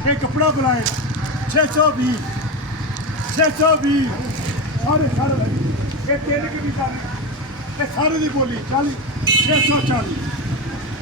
ये कपड़ा बुलाए 620 620 सारे सारे ये तेल के भी सारे ये सारे की बोली 40 640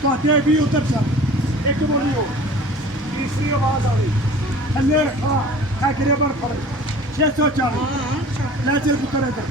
तो भी उधर चल एक बोली हो तीसरी आवाज आ रही थले हाँ है गिरे पर फर्क 640 ले चल पुत्र इधर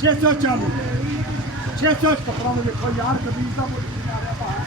640 600 कपड़ा में देखो यार कबीर का बोली आ रहा बाहर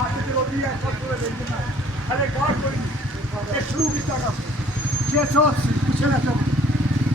हाथ की रोटी है सब पूरे ले लेना अरे गाड़ कोई नहीं ये शुरू किया का 680 पीछे रखो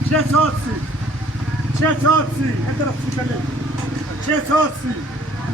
680 680 इधर 80 चले 680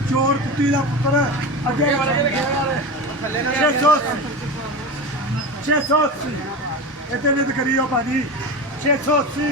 चोर कुत्ती का पुत्र अगे 680 इधर नहीं करियो भाजी 680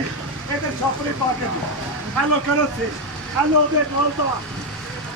इधर छापरी पा के हेलो करो से हेलो दे कॉल तो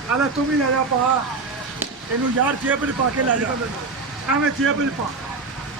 हेलो तुम ही ले जा पा इनू यार जेब में पा के ले जा एवं जेब में पा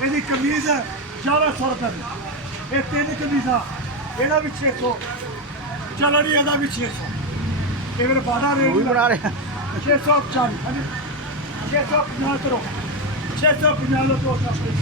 ਇਹਦੀ ਕਮੀਜ਼ 1100 ਰੁਪਏ ਇਹ ਤਿੰਨ ਕਮੀਜ਼ਾਂ ਇਹਦਾ ਵੀ 600 ਚਲਣੀ ਇਹਦਾ ਵੀ 600 ਇਹ ਮੇਰੇ ਬਾਦਾ ਰੇਟ ਬਣਾ ਰਿਹਾ 640 ਹਾਂਜੀ 650 ਕਰੋ 650 ਲੋ ਤੋਂ ਆਪਣੇ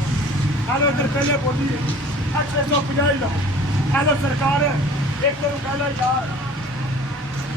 ਹਾਲੋ ਇਧਰ ਪਹਿਲੇ ਬੋਲੀ ਆ 650 ਲਓ ਹਾਲੋ ਸਰਕਾਰ ਇੱਕ ਨੂੰ ਕਹਿੰਦਾ ਯਾਰ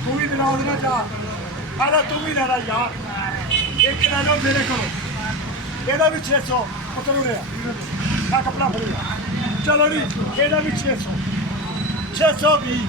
ਤੂੰ ਵੀ ਦਿਲਾਓ ਦੇਣਾ ਚਾਹ ਹਾਲੋ ਤੂੰ ਵੀ ਲੈਣਾ ਯਾਰ ਇੱਕ ਲੈ ਲਓ ਮੇਰੇ ਕੋਲ ਇਹਦਾ ਵੀ 600 पकड़ो रे क्या कपड़ा फड़ेगा चलो जी ये भी 600 620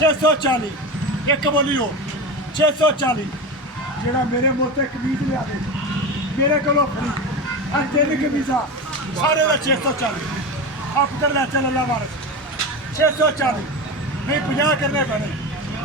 640 एक बोली हो 640 जेड़ा मेरे मोते कमीज लिया दे मेरे को फ्री और तीन कमीजा सारे का 640 आप इधर ले चल अल्लाह वारस 640 नहीं 50 करने पैने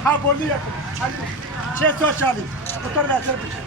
हाँ बोली 640 उतर ले चल पीछे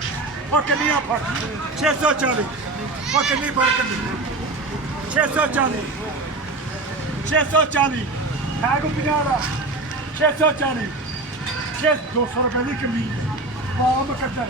और कलियाँ फट 640 और कितनी बार कर 640 640 है को 50 640 200 रुपए की कमीज वाम कट्टर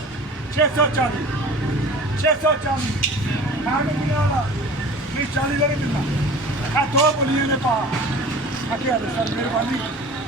640 640 है को 50 40 का नहीं मिलना है दो बोलिए ने पा आगे आते सर मेहरबानी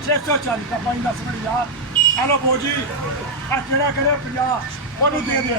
640 का 5-10 मिनट यार हेलो बोजी आ केड़ा करे 50 ओनू दे दे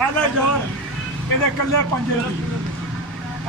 हेलो यार ਇਹਦੇ ਕੱਲੇ ਪੰਜੇ ਦੀ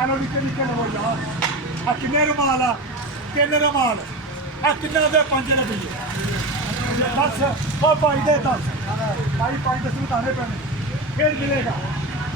ਐਨੋ ਨਿੱਕੇ ਨਿੱਕੇ ਲਵੋ ਯਾਰ ਆ ਕਿੰਨੇ ਰੁਮਾਲ ਆ 3 ਰੁਮਾਲ ਆ ਕਿੰਨੇ ਦੇ 5 ਰੁਪਏ ਬਸ ਉਹ ਭਾਈ ਦੇ 10 ਭਾਈ 5-10 ਉਤਾਰੇ ਪੈਣੇ ਫਿਰ ਮਿਲੇਗਾ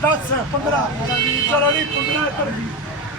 10 15 ਚਲੋ ਨਹੀਂ 15 ਇੱਧਰ ਵੀ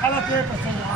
ਆਲਾ ਤੇ ਪਸੰਦ ਆ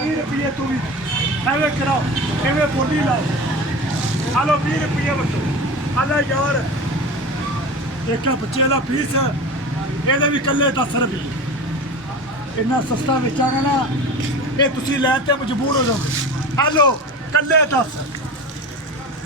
20 ਰੁਪਏ ਤੂੰ ਵੀ ਐਵੇਂ ਕਰਾਓ ਐਵੇਂ ਬੋਲੀ ਲਾਓ ਆਲੋ 20 ਰੁਪਏ ਵਟੋ ਆਲਾ ਯਾਰ ਇੱਕ ਬੱਚੇ ਦਾ ਫੀਸ ਇਹਦੇ ਵੀ ਕੱਲੇ 10 ਰੁਪਏ ਇੰਨਾ ਸਸਤਾ ਵੇਚਾਂਗਾ ਨਾ ਇਹ ਤੁਸੀਂ ਲੈਣ ਤੇ ਮਜਬੂਰ ਹੋ ਜਾਓਗੇ ਹੈਲੋ ਕੱਲੇ 10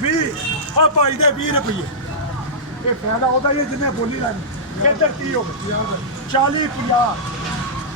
20 ਆ ਭਾਈ ਦੇ 20 ਰੁਪਏ ਇਹ ਫਾਇਦਾ ਉਹਦਾ ਹੀ ਜਿੰਨੇ ਬੋਲੀ ਲਾਣੀ ਇੱਧਰ ਕੀ ਹੋ ਗਿਆ 40 50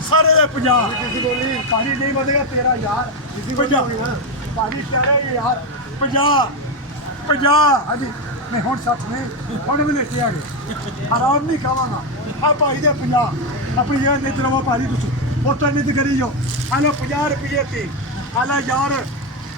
ਸਾਰੇ ਦੇ 50 ਕਿਸੇ ਬੋਲੀ ਭਾਜੀ ਨਹੀਂ ਵਧੇਗਾ ਤੇਰਾ ਯਾਰ ਕਿਸੇ 50 ਭਾਜੀ ਤੇਰਾ ਯਾਰ 50 ਹਾਂਜੀ मैं हूँ 60 नहीं हम भी लेके आ गए आराम नहीं खावागा आ भाई दे 50 अपनी जगह नहीं चलावा भाजी कुछ उतना नहीं करी जो आलो 50 रुपये थी आला यार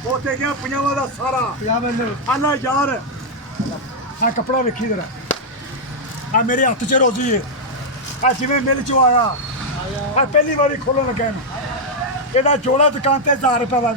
उसे गया 50 का सारा आला यार आ कपड़ा वेखी जरा आ मेरे हथ च रोजी है आ जिमें मिल चो आया आ पहली बारी खोलन लगे ਇਹਦਾ जोड़ा दुकान से 1000 रुपये का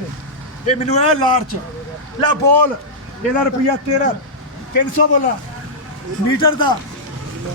ये मैनू है लाड़ च ला बोल ਇਹਦਾ रुपया 300 बोला मीटर का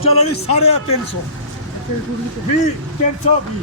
चलो जी सारे 300 20 320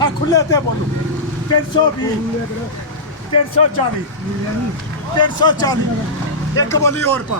आ खुले थे बोलो 320 340 340 एक बोली और पा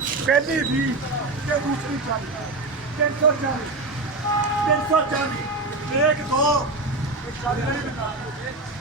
पहली 20 ते दूसरी 40 340 340 एक दो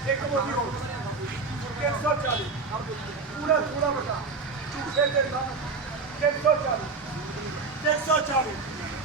एक बोली और 340 पूरा पूरा बता 340 340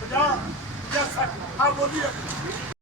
50 60 हाँ बोलिए